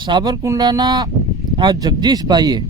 સાબરકુંડલાના આ જગદીશભાઈએ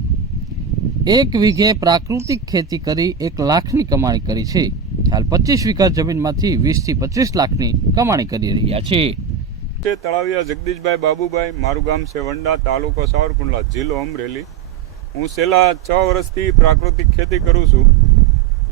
1 વીઘે પ્રાકૃતિક ખેતી કરી 1 લાખની કમાણી કરી છે। હાલ 25 વીઘા જમીનમાંથી 20 થી 25 લાખની કમાણી કરી રહ્યા છે। તળાવિયા જગદીશભાઈ બાબુભાઈ, મારું ગામ છે વંડા, તાલુકો સાવરકુંડલા, જિલ્લો અમરેલી। હું છેલ્લા 6 વર્ષથી પ્રાકૃતિક ખેતી કરું છું।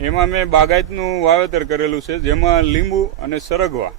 એમાં મેં બાગાયતનું વાવેતર કરેલું છે, જેમાં લીંબુ અને સરગવા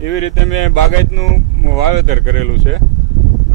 એવી રીતે મેં બાગાયતનું વાવેતર કરેલું છે।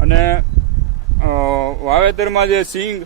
અને વાવેતરમાં જે સિંગ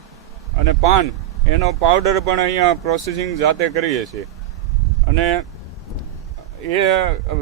અને પાન એનો પાવડર પણ અહીંયા પ્રોસેસિંગ જાતે કરીએ છીએ। અને એ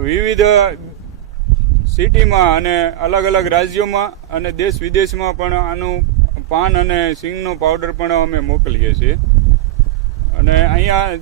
વિવિધ સિટીમાં અને અલગ અલગ રાજ્યોમાં અને દેશ વિદેશમાં પણ આનું પાન અને સિંગનો પાવડર પણ અમે મોકલીએ છીએ। અને અહીંયા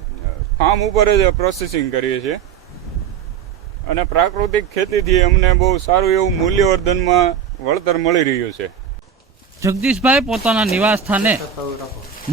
ફાર્મ ઉપર જ પ્રોસેસિંગ કરીએ છીએ। અને પ્રાકૃતિક ખેતીથી અમને બહુ સારું એવું મૂલ્યવર્ધનમાં વળતર મળી રહ્યું છે। જગદીશભાઈ પોતાના નિવાસ સ્થાને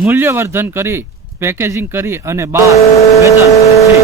મૂલ્યવર્ધન કરી પેકેજિંગ કરી અને બહાર વેચાણ કરે છે।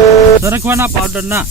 સરગવાના પાવડરના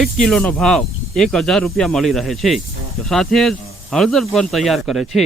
1 કિલોનો ભાવ 1000 રૂપિયા મળી રહે છે। તો સાથે જ હળદર પણ તૈયાર કરે છે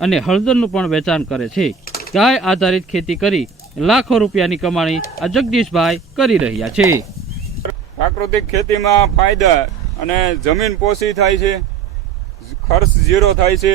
અને હળદરનું પણ વેચાણ કરે છે। ગાય આધારિત ખેતી કરી લાખો રૂપિયાની કમાણી આ જગદીશભાઈ કરી રહ્યા છે। પ્રાકૃતિક ખેતીમાં ફાયદા અને જમીન પોષી થાય છે, ખર્ચ ઝીરો થાય છે,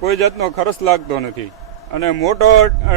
કોઈ જાતનો ખર્ચ લાગતો નથી। અને મોટો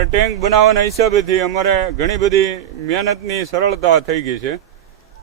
ટેન્ક બનાવવાના હિસાબેથી અમારે ઘણી બધી મહેનતની સરળતા થઈ ગઈ છે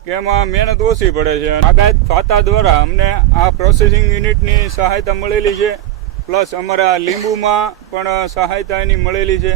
કે એમાં મહેનત ઓછી પડે છે। બાગાયત ખાતા દ્વારા અમને આ પ્રોસેસિંગ યુનિટની સહાયતા મળેલી છે, પ્લસ અમારા લીંબુમાં પણ સહાયતા એની મળેલી છે।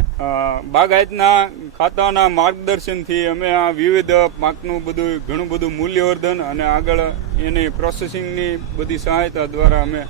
બાગાયતના ખાતાના માર્ગદર્શનથી અમે આ વિવિધ પાકનું ઘણું બધું મૂલ્યવર્ધન અને આગળ એની પ્રોસેસિંગની બધી સહાયતા દ્વારા અમે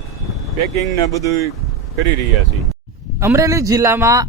પેકિંગને બધું કરી રહ્યા છીએ। અમરેલી જિલ્લામાં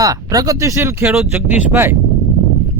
આ પ્રગતિશીલ ખેડૂત જગદીશભાઈ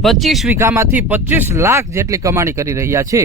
25 વીઘામાંથી 25 લાખ જેટલી કમાણી કરી રહ્યા છે।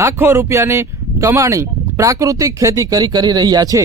લાખો રૂપિયાની કમાણી પ્રાકૃતિક ખેતી કરી રહ્યા છે।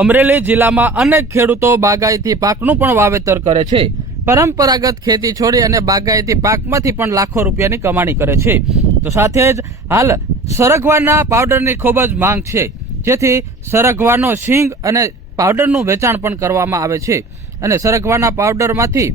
અમરેલી જિલ્લામાં અનેક ખેડૂતો બાગાયતી પાકનું પણ વાવેતર કરે છે। પરંપરાગત ખેતી છોડી અને બાગાયતી પાકમાંથી પણ લાખો રૂપિયાની કમાણી કરે છે। તો સાથે જ હાલ સરગવાના પાવડરની ખૂબ જ માંગ છે, જેથી સરગવાનો શીંગ અને પાવડરનું વેચાણ પણ કરવામાં આવે છે। અને સરગવાના પાવડરમાંથી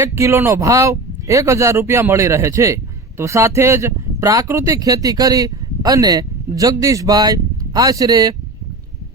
1 કિલોનો ભાવ 1000 રૂપિયા મળી રહે છે। તો સાથે જ પ્રાકૃતિક ખેતી કરી અને જગદીશભાઈ આશરે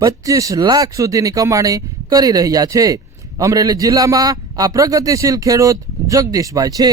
25 લાખ સુધીની કમાણી કરી રહ્યા છે। અમરેલી જિલ્લામાં આ પ્રગતિશીલ ખેડૂત જગદીશભાઈ છે।